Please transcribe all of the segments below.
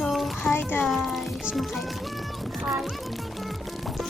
So, hi guys! Hi!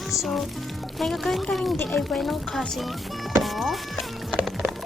So, may gagawin kaming DIY ng cousin ko.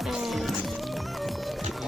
And,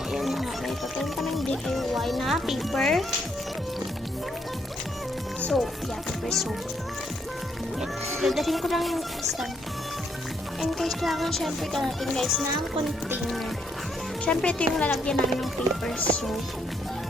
ayun nga, may gagawin kaming DIY na paper. Soap. Yeah, paper soap. Dadalhin ko lang yung stand. And kailangan syempre ka natin guys ng container. Syempre ito yung lalagyan namin ng paper soap.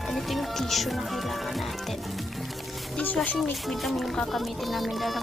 And ito yung tissue na kailangan natin. Dishwashing liquid naman yung kakamitin namin dahil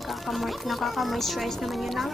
nakaka-moisturize naman yun ng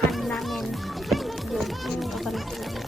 hand namin. Yun yung kakamitin namin.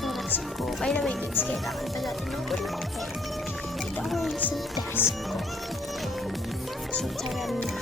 So let's go. By the way guys, kailangan na natin ng bulok. Ito ang isang desk ko. So tara na.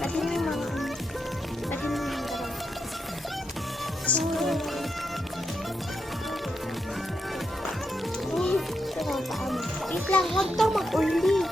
Pwede mo yung mga gano'n. So, wait lang, huwag kang mag-uli.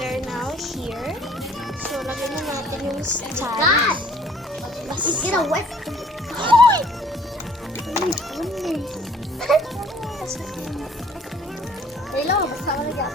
We're now here. So, lagyan na natin yung stand. It's gonna wet. Hello, basta ko na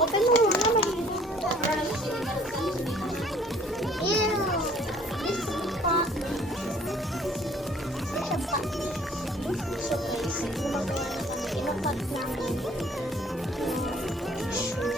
open mo muna, mahirap. Ew, this is hot. So guys, gumagawa na kami. Inapat namin yung tissue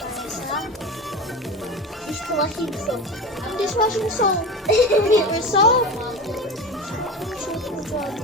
para sa Dishwashing soap. dishwashing soap. Paper soap. Shoot ko dyan.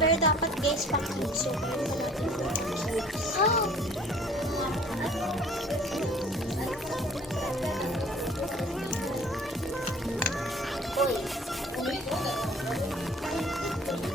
Pero dapat guys package. So, meron pa natin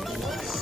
cubes.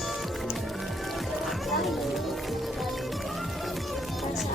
Para sa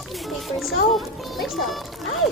ating paper soap. Paper soap. Ay!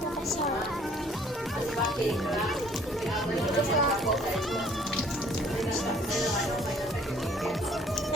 Paper soap.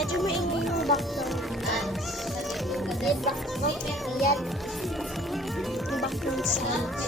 Medyo maingay yung background. Yan. Yung background sounds.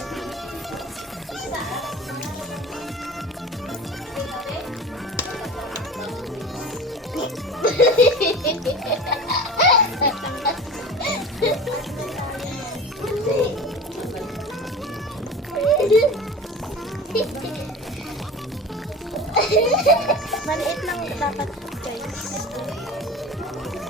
Maliit lang dapat guys.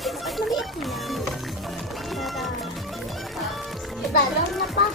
Dapat maliit niya. Dalaw na pa.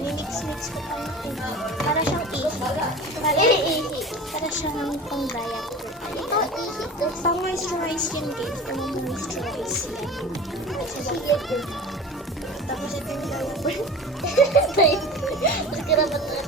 Mix ko pa natin. Para siyang para siyang pang-diet. Ito, ito. Pang-moisturize yan guys. Pang-moisturize yan. Tapos ito yung diaper. Magkarapat na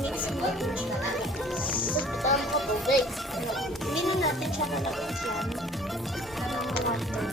Mix natin siya. tama ko po, guys. Hindi na natin siya nalagyan ng water.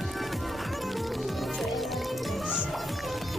So, ayan guys.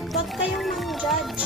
Huwag kayong mang-judge.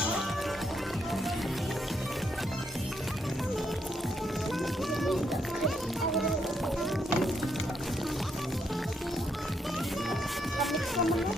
Kapit ko mga.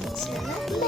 Mix na natin.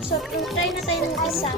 So, try na tayo ng isa.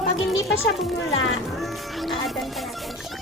Pag hindi pa siya bumula, aadan pa natin siya.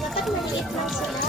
Dapat maliit lang sila.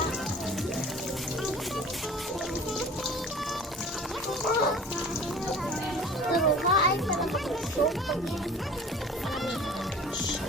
Turo ka ay parang mag-soap.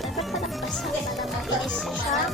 Dapat palagpasan para mainis siya.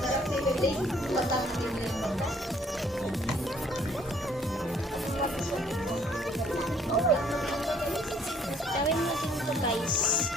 guys.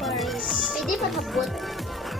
Cars. Pwede pa sabon.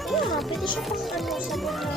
Yeah, pwede siya pang ano, sabon na.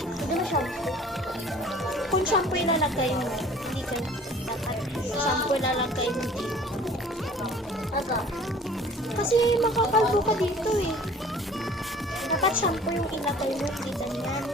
Pwede mo shampoo. Kung shampoo ilalagay mo, hindi ka dapat shampoo ilalagay mo dito. Ano? Kasi makakalbo ka dito eh. Dapat shampoo yung ilagay mo, hindi ganyan.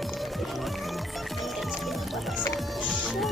Ayan guys, pinapabasa ko siya.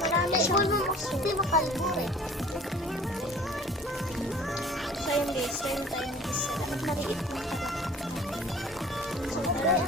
Marami Kaya siyang mo hindi makalbo eh. So ayun guys, try tayo mag-isa. Dapat maliit mo talaga. So tara.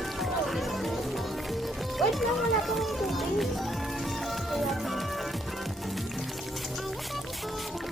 Wait lang, wala pang tubig. Kaya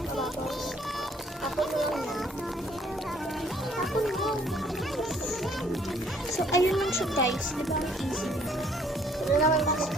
tapos, Ako na lang yan. ako na. So ayun lang siya guys. Diba ang easy? Ano naman kasi?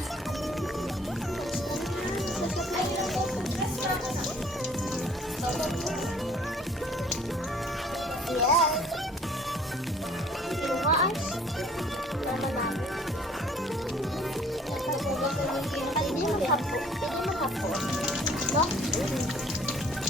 Yeah. Lumaas. Lama namin. Pwede makapo. Pwede makapo. No?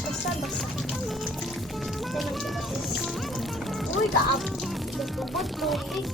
Basta. Ganun siya guys. Uy, kaap. Nagtubot mo. Ayun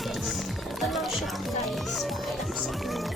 guys. Ito lang siya guys. Pakilapos ako na.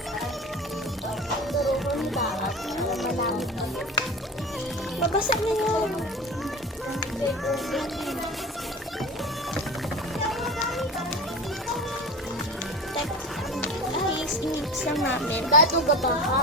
Turuan dapat. Lama namin. Mabasa na yun. Guys, i-mix lang namin. Dato ka ba ha?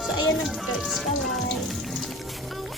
So, ayan na guys. Bye.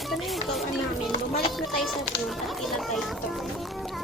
Ito na yung gawa namin. Bumalik na tayo sa food at ilagay ito.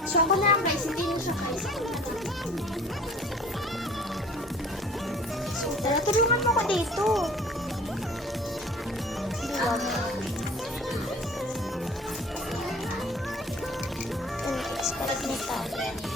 So, ako na guys. Hindi nyo siya guys. So, tara, tulungan mo ko dito. Diba? Ayan guys, parang may tayo.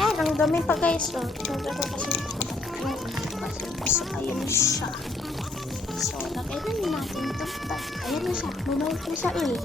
Yan, ang dami pa guys. Oh. Pero kasi so, ayun siya. So, lagay na natin ito. Ayan na siya. Bumalik na siya ulit.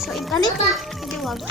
So, ibalik na. Hindi, wag.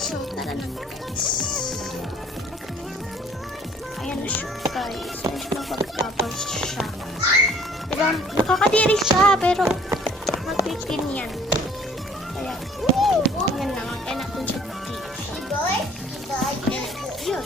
So, tara na guys. Ayan na siya guys. Ayan siya mag-bubbles siya. Diba, nakakadiri siya, pero mag-twitch yan. Kaya, yan lang. Kaya natin siya teach. Igoy? Igoy? Yun.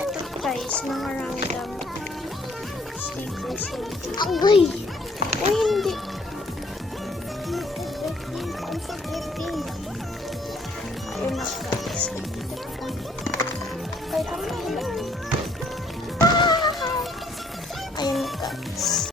Ito guys, mga random stickers lang dito. Agoy! Uy, hindi. I'm so drifting. Ayun na guys. Wait, ano yun? Ayun guys.